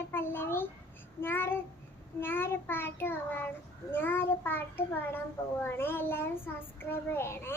Hi പല്ലവി, ഞാനൊരു പാട്ട് പാടാൻ പോവാണ്. എല്ലാവരും സബ്സ്ക്രൈബ് ചെയ്യണേ.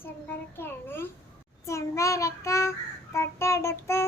ചെമ്പരക്കയാണ്. ചെമ്പരക്ക തൊട്ടടുത്ത്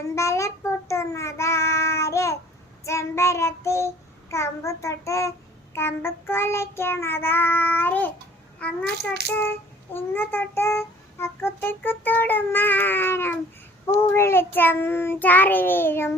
അമ്പലപ്പൂട്ടുന്നതാര്? ചെമ്പരത്തി കമ്പ് തൊട്ട് കമ്പ് കൊലയ്ക്കണതാര്? അങ്ങ് തൊട്ട് ഇങ്ങ് തൊട്ട് അക്കുത്തിക്കുത്തോടും മാനം പൂവെളിച്ചം ചാറി വീഴും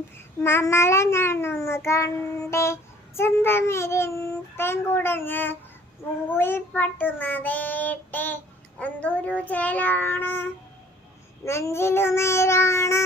മമള ഞാനൊന്ന് കണ്ടേ. ചെന്തമിരിൻ തേൻകുടഞ്ഞ് മുങ്കുയിൽ പട്ടുന്നതേട്ടെ. എന്തൊരു ചേലാണ്, നെഞ്ചിലു നേരാണ്,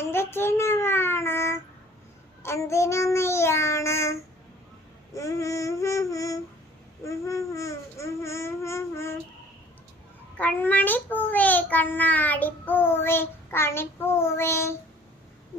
എന്റെ കിണവാണ്, എന്തിനു നീയാണ്? കൺമണിപ്പൂവേ കണ്ണാടിപ്പൂവേ കണിപ്പൂവേ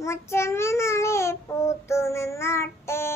മുച്ചമ്മ നാളെ പൂത്തു നിന്നാട്ടെ.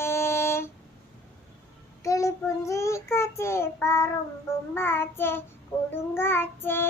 കിളിപ്പുഞ്ചിരിക്കാച്ചേ പറമ്പുമ്പാച്ചേ കൊടുങ്കാച്ചേ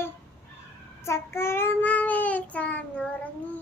ചക്കരമാവേ ചാഞ്ഞുറങ്ങി.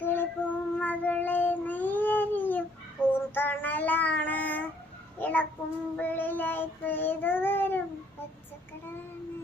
കിളിപ്പൂമകളെ നെയ്യരിയും പൂന്തണലാണ്, ഇളക്കുമ്പിളിലായി പെയ്തു തരും പച്ചക്കടാണ്.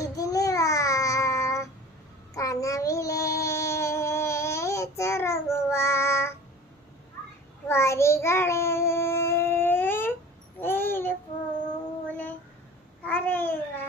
ഇതിലെ വാ കനവിലെ ചിറകുവാ, വരികളെ വെയില് പോലെ അറിയുവാ.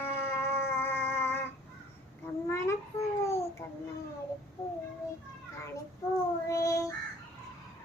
കമ്മണപ്പൂവേ കണ്ണാടിപ്പൂവേ കണിപ്പൂവേ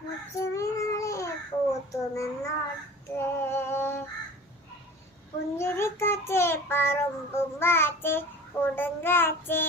മുച്ചമേ നാളെ പൂത്തു നിന്നോട്ടെ. പുഞ്ചിരിക്കാച്ചേ പറമ്പുമ്പാച്ചേ കൊടുങ്കാച്ചേ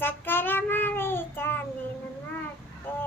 ചക്കരമാവേ ചാഞ്ഞു നിന്നോട്ടെ.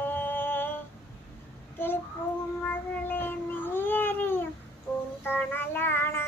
കിളിപ്പൂമകളെ നെയ്യറിയും പൂന്തണലാണ്,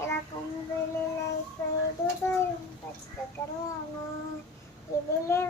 ഇളക്കുമ്പിളിലായി പെയ്തു തരും പച്ചക്കറിയാണ്. ഇതിലെ